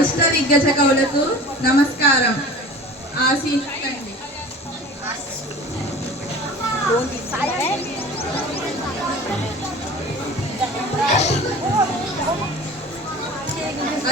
అష్టదిగ్గజ కవులకు నమస్కారం. ఆశీర్వదించండి.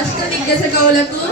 అష్టదిగ్గజ కవులకు,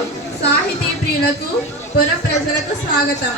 సాహితీ ప్రియులకు, పుర ప్రజలకు స్వాగతం.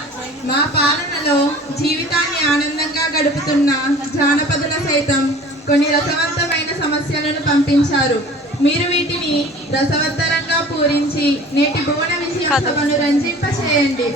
మా పాలనలో జీవితాన్ని ఆనందంగా గడుపుతున్న జానపదుల సైతం కొన్ని రసవంతమైన సమస్యలను పంపించారు. మీరు వీటిని రసవత్తరంగా పూరించి నేటి భువన విజయ సభను రంజింపచేయండి.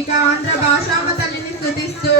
ఇక ఆంధ్ర భాషామ్మ తల్లిని స్తుతిస్తూ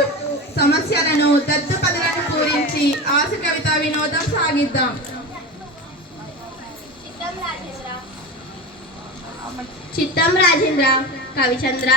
సమస్యలను దత్తు పదులను పూరించి ఆశ కవిత వినోదం సాగిద్దాం. చిత్తం రాజేంద్ర, కవిచంద్ర,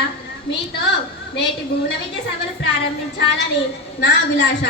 మీతో నేటి భువన విద్య సభను ప్రారంభించాలని నా అభిలాష.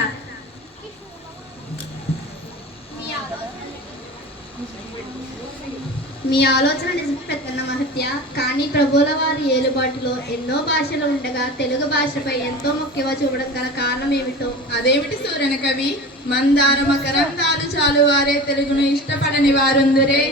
మీ ఆలోచన నిజపెత్తన్న మహత్య. కానీ ప్రభువుల వారి ఏలుబాటులో ఎన్నో భాషలు ఉండగా తెలుగు భాషపై ఎంతో మక్కువ చూపడం గల కారణం ఏమిటో? అదేమిటి సూరన కవి? మందార మకరందాలు చాలు వారే తెలుగును ఇష్టపడని వారుందురే.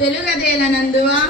తెలుగదేలనందువా?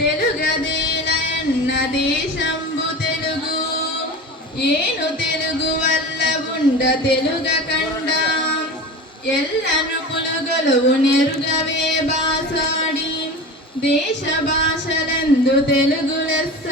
తెలుగదేలన్న దేశంబు తెలుగు, ఏను తెలుగు వల్ల ఉండ తెలుగ కండ, ఎల్లను పులుగలువు నెరుగవే బాసాడి, దేశ భాషలందు తెలుగు లెస్స.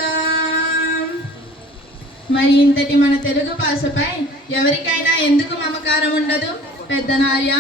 మరి ఇంతటి మన తెలుగు భాషపై ఎవరికైనా ఎందుకు మమకారం ఉండదు? పెద్దనార్య,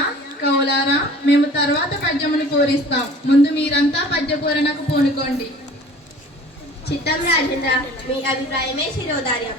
కౌలారా, మేము తర్వాత పద్యమును పూరిస్తాం. ముందు మీరంతా పద్య పూరణకు పూనుకోండి. చిత్తం రాజేంద్ర, మీ అభిప్రాయమే శిరోధార్యం.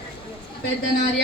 పెద్దనార్య,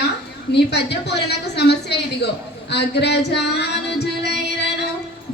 నీ పద్య పూరణకు సమస్య ఇదిగో. అగ్రజానుజులైరను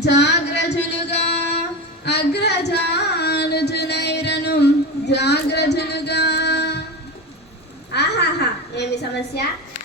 జాగ్రజులుగా, అగ్రజానుజులైరను జాగ్రజులుగా. ఆహాహా, ఏమి సమస్య?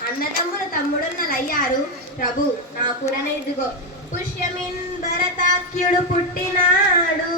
అన్న తమ్ముడు తమ్ముడున్నలయ్యారు. ప్రభు, నా పూరణ ఇదిగో. పుష్యమిన్ భరతాఖ్యుడు పుట్టినాడు,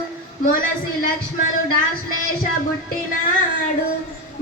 మొనసి లక్ష్మణుడాశ్లేష పుట్టినాడు,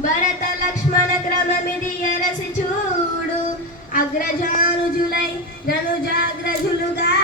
భరత లక్ష్మణ క్రమమిది ఎరసి చూడు, అగ్రజానుజులై రనుజాగ్రజులుగా,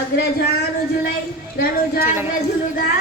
అగ్రజానుజులై రనుజాగ్రజులుగా.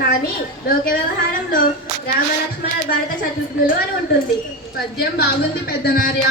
కానీ లోక వ్యవహారంలో రామలక్ష్మణ భరత శత్రుఘ్నులు అని ఉంటుంది. పద్యం బాగుంది పెద్దనార్య.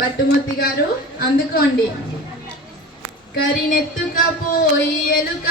బట్టుమూర్తి గారు, అందుకోండి. కరినెత్తుకపోయి ఎలుక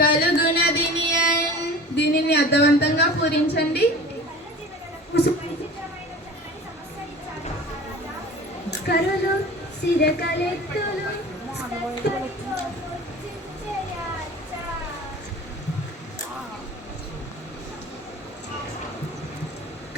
కలుగునదిని, దీనిని అర్థవంతంగా పూరించండి. కరులు సిరకలెత్తులు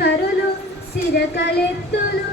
కరులు సిరకలెత్తులు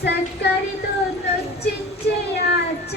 సక్కరితో నొచ్చించేయాచ,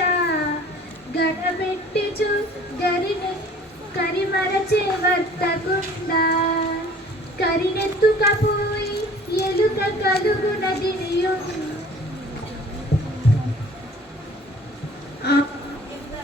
గడబెట్టిచు గరినె కరిమరచే వర్తకుండా, కరినెత్తుకపోయి ఎలుక కలుగునదినియు.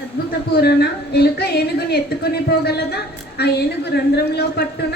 అద్భుత పూరణ. ఎలుక ఏనుగుని ఎత్తుకుని పోగలదా? ఆ ఏనుగు రంధ్రంలో పట్టున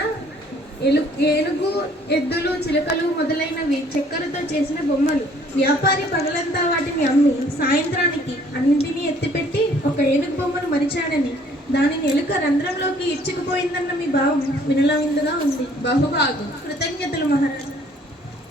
ఏనుగు, ఎద్దులు, చిలుకలు మొదలైనవి చెక్కలతో చేసిన బొమ్మలు. వ్యాపారి పగలంతా వాటిని అమ్మి సాయంత్రానికి అన్నింటినీ ఎత్తిపెట్టి ఒక ఏనుగు బొమ్మను మరిచాడని, దానిని ఎలుక రంధ్రంలోకి ఇచ్చుకుపోయిందన్న మీ భావం వినలవిందుగా ఉంది. బహుబాగు. కృతజ్ఞతలు మహారాజు.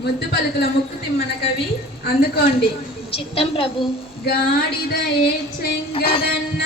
ముద్దు పలుకుల ముక్కు తిమ్మన కవి, అందుకోండి. చిత్తం ప్రభు. గాడిద ఏడ్చెంగదన్న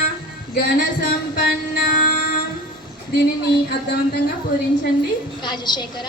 గణ సంపన్న, దీనిని అర్థవంతంగా పూరించండి. రాజశేఖర,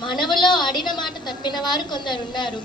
మానవుల్లో ఆడిన మాట తప్పిన వారు కొందరున్నారు.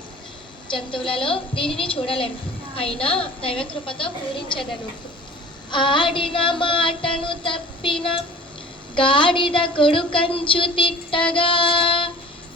జంతువులలో దీనిని చూడలేం. అయినా దైవకృపతో పూరించదను. ఆడిన మాటను తప్పిన గాడిద కొడుకంచు తిట్టగా,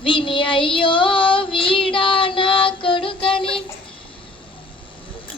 విని అయ్యో వీడా నా కొడుకని,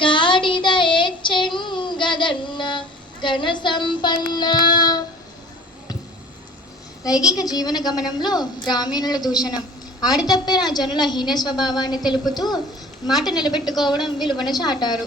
గాడిద ఏడ్చెంగదన్న గణ సంపన్న. లైంగిక జీవన గమనంలో గ్రామీణుల దూషణం. ఆడితప్పిన జనుల హీన స్వభావాన్ని తెలుపుతూ మాట నిలబెట్టుకోవడం విలువను చాటారు.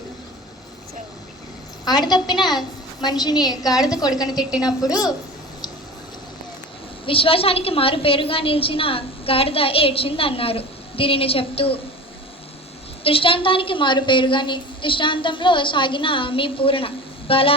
ఆడితప్పిన మనిషిని గాడిద కొడుకని తిట్టినప్పుడు విశ్వాసానికి మారు పేరుగా నిలిచిన గాడిద ఏడ్చింది అన్నారు. దీనిని చెప్తూ దృష్టాంతానికి మారు పేరుగా దృష్టాంతంలో సాగిన మీ పూరణ బల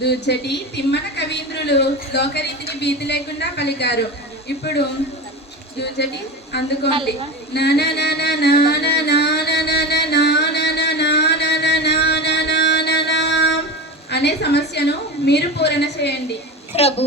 దూర్చటి తిమ్మన కవీంద్రులు లోకరీతిని భీతి లేకుండా పలికారు. ఇప్పుడు దూర్చటి అందుకోండి. నానా నానా నానా నానా నానా నానా నానా నానా నానా అనే సమస్యను మీరు పూరణ చేయండి. ప్రభు,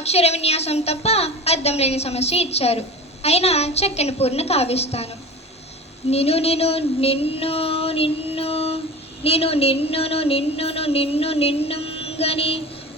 అక్షర విన్యాసం తప్ప అర్థం లేని సమస్య ఇచ్చారు. అయినా చక్కని పూర్ణ కావిస్తాను. నిన్ను నిన్ను నిన్ను నిన్ను నిన్ను నిన్నును నిన్నును నిన్ను నిన్ను గని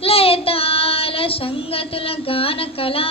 లయతాల సంగతుల గాన కళా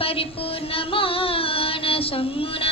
పరిపూర్ణమాన సమ్మున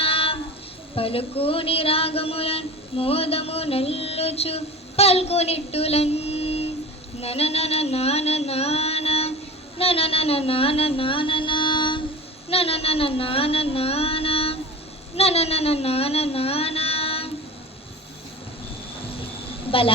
పలుకుని రాగములన్ మోదము నల్లుచు పల్కునిట్టులన్ నన నన నాన నాన నన నన నాన నాన నన నన నాన నాన నన నన నాన నాన. బల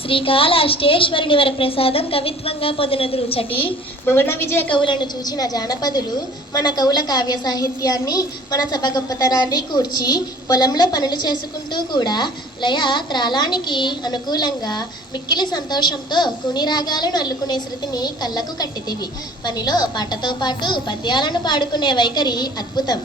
శ్రీకాళహస్తీశ్వరుని వరప్రసాదం కవిత్వంగా పొందిన దృచటి భువన విజయ కవులను చూచిన జానపదులు మన కవుల కావ్య సాహిత్యాన్ని, మన సభ గొప్పతనాన్ని కూర్చి పొలంలో పనులు చేసుకుంటూ కూడా లయ త్రాళానికి అనుకూలంగా మిక్కిలి సంతోషంతో కుని రాగాలను అల్లుకునే శృతిని కళ్ళకు కట్టితివి. పనిలో పాటతో పాటు పద్యాలను పాడుకునే వైఖరి అద్భుతం.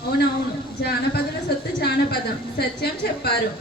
అవునవును, జానపదుల సొత్తు జానపదం. సత్యం చెప్పారు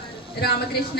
రామకృష్ణ.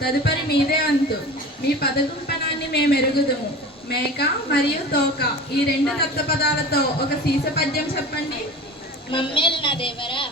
తదుపరి మీదే వంతు. మీ పదగుంపనాన్ని మేమెరుగుదుము. మేక మరియు తోక ఈ రెండు దత్త పదాలతో ఒక సీస పద్యం చెప్పండి. మమ్మేలు నా దేవరా,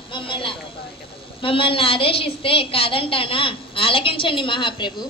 మమ్మల్ని ఆదేశిస్తే కాదంటానా? ఆలకించండి మహాప్రభు.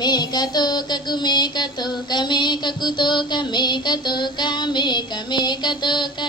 మేక తోకకు మేక తోక మేకకు తోక మేక తోక మేక మేక తోక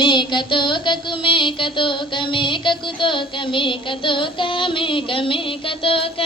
మేక తోకకు మేక తోక మేకకు తోక మేక తోక మేక మేక తోక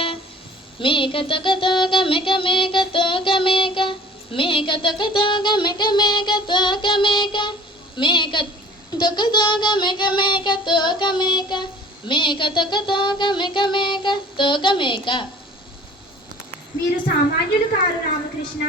మేక తోక తోక మేక మేక తోక మేక మేక తోక తోక మేక మేక తోక మేక మేక తోక తోక మేక మేక తోక మేక మేక తోక తోక మేక మేక తోక మేక. మీరు సామాన్యులు కారు రామకృష్ణ.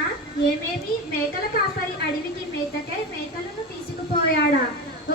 ఏమేమి మేకల కాపరి అడవికి మేతకై మేకలను తీసుకుపోయాడా?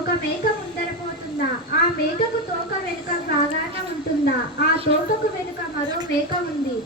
ఒక మేక ముందర పోతుందా? ఆ మేకకు తోక వెనుక బాగానే ఉంటుందా? ఆ తోకకు వెనుక మరో మేక ఉంది.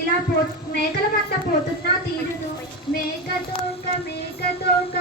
ఇలా మేకల మంద పోతున్నా తీరును మేక తోక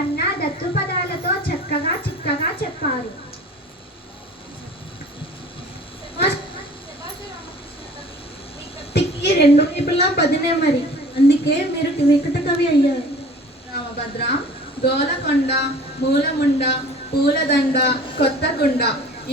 అన్న దత్తు పదాలతో చక్కగా చిక్కగా చెప్పారు. ఈ రెండు వైపులా పదినే మరి, అందుకే మీరు వికట కవి అయ్యారు. రామభద్ర, గోలకొండ, మూలముండ, పూలదండ, కొత్తగుండ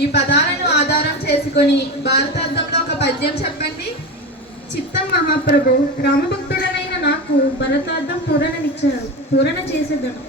ఈ పదాలను ఆధారం చేసుకొని భారతార్థంలో ఒక పద్యం చెప్పండి. చిత్తం మహాప్రభు. రామభక్తుడనైన నాకు భరతార్థం పూరణ చేసేదను.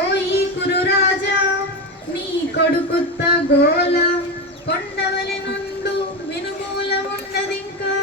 ఓ ఈ కురు రాజా, నీ కొడుకుత్త గోల కొండవలి నుండు వినుమూల ఉన్నదింకా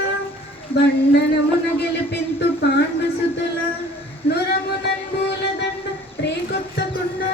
బండనమున గెలిపింతు పాండుసుతుల నురమునన్ మూలదండ రేకొత్తకుండా.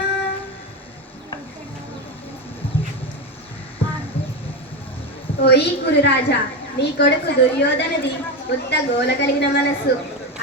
ఓయి కురురాజా, నీ కొడుకు దుర్యోధనది ఉత్త గోల కలిగిన మనస్సు,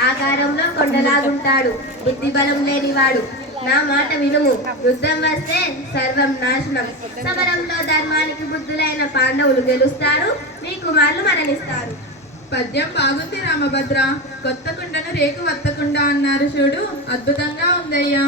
ఆకారంలో కొండలాగుంటాడు, బుద్ధి బలం లేనివాడు. నా మాట వినుము, యుద్ధం వస్తే సర్వం నాశనం. సమరంలో ధర్మానికి బుద్ధులైన పాండవులు గెలుస్తారు, మీ కుమారులు మరణిస్తారు. పద్యం బాగుంది రామభద్ర. కొత్తకుండను రేకు వత్తకుండా అన్నారు చూడు, అద్భుతంగా ఉందయ్యా.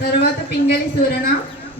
తర్వాత పింగళి సూరన,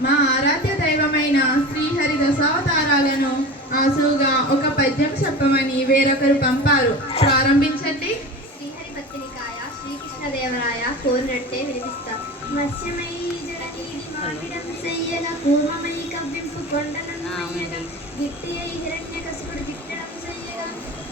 మా ఆరాధ్య దైవమైన శ్రీహరి దశావతారాలను ఆసుగా ఒక పద్యం చెప్పమని వేరొకరు పంపారు. ప్రారంభించండి. శ్రీహరి భక్తినికాయ శ్రీకృష్ణదేవరాయ కోరినట్టే వినిపిస్తా. మత్స్యమై జడనీడి మామిడం చెయ్యగ కూర్మమై కవ్వింపు కొండలను చెయ్యగ గిట్టి అయి హిరణ్యకశిపుడు గిట్టడం చెయ్యగ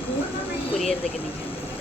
కూర్మమై కవ్వింపు కొండలను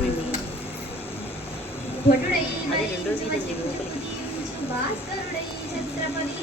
చెయ్యగ వటుడై భాస్కరుడై ఛత్రపతి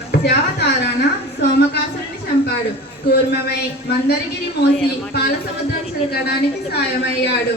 మత్స్యావతారాన సోమకాసురుని చంపాడు. కూర్మమై మందరగిరి మోసి పాల సముద్రం చిలకడానికి సాయమయ్యాడు.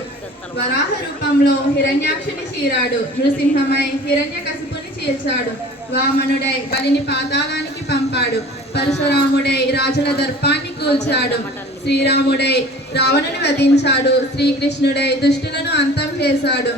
వరాహ రూపంలో హిరణ్యాక్షుని చీరాడు. నృసింహమై హిరణ్యకశిపుని చీల్చాడు. వామనుడై బలిని పాతాళానికి పంపాడు. పరశురాముడై రాజుల దర్పాన్ని కూల్చాడు. శ్రీరాముడై రావణుని వధించాడు. శ్రీకృష్ణుడై దుష్టులను అంతం చేశాడు.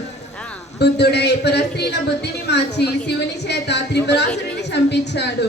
బుద్ధుడై పురస్త్రీల బుద్ధిని మార్చి శివుని చేత త్రిపురాసురుని చంపించాడు.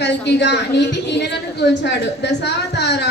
కల్కిగా నీతిహీనులను కూల్చాడు. దశావతార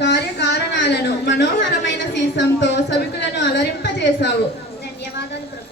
కార్యకారణాలను మనోహరమైన సీసంతో సభికులను అలరింపజేశావు. ధన్యవాదాలు ప్రభు.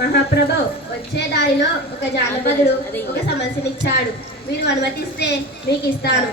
మహాప్రభు, వచ్చే దారిలో ఒక జానపదుడు ఒక సమస్యనిచ్చాడు. మీరు అనుమతిస్తే మీకు ఇస్తాను.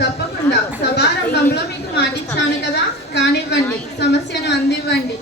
తప్పకుండా. సభారంభంలో మీకు మాటిచ్చాను కదా, కానివ్వండి, సమస్యను అందివ్వండి.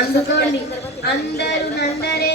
అందుకోండి. అందరు నందరే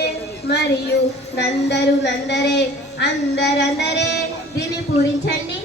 మరియు నందరు నందరే, అందరందరే దీన్ని పూరించండి.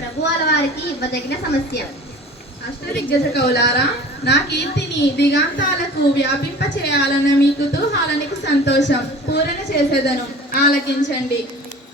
ప్రభువుల వారికి ఇవ్వదగిన సమస్య. అష్టదిగ్గజ కవులారా, నా కీర్తిని దిగాంతాలకు వ్యాపింపచేయాలన్న మీ కుతూహలానికి సంతోషం. పూరణ చేసేదను, ఆలకించండి.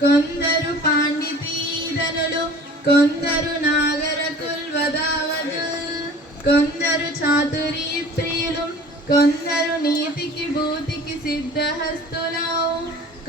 కొందరు పాండితీధనులు, కొందరు నాగర కుల్వదావదుల్, కొందరు చాతురీ ప్రియులు, కొందరు నీతికి భూతికి సిద్ధహస్తులౌ,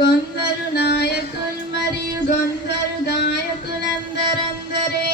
కొందరు నాయకులు మరియు కొందరు గాయకులందరందరే,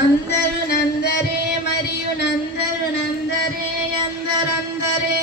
అందరు నందరే మరియు నందరు నందరే, అందరందరే.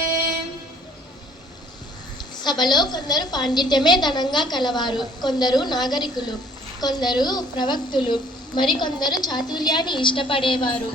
సభలో కొందరు పాండిత్యమే ధనంగా కలవారు, కొందరు నాగరికులు, కొందరు ప్రవక్తులు, మరికొందరు చాతుర్యాన్ని ఇష్టపడేవారు.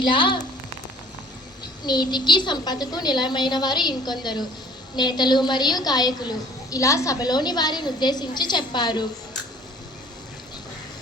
ఇలా నీతికి సంపదకు నిలయమైన వారు ఇంకొందరు, నేతలు మరియు గాయకులు. ఇలా సభలోని వారిని ఉద్దేశించి చెప్పారు.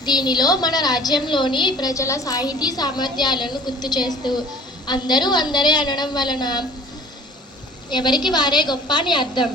దీనిలో మన రాజ్యంలోని ప్రజల సాహితీ సామర్థ్యాలను గుర్తు చేస్తూ అందరూ అందరే అనడం వలన ఎవరికి వారే గొప్ప అని అర్థం.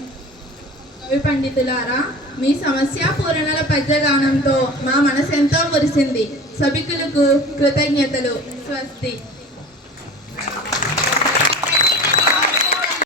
కవి పండితులారా, మీ సమస్య పూరణల పద్యగానంతో మా మనసెంతో మురిసింది. సభికులకు కృతజ్ఞతలు. స్వస్తి.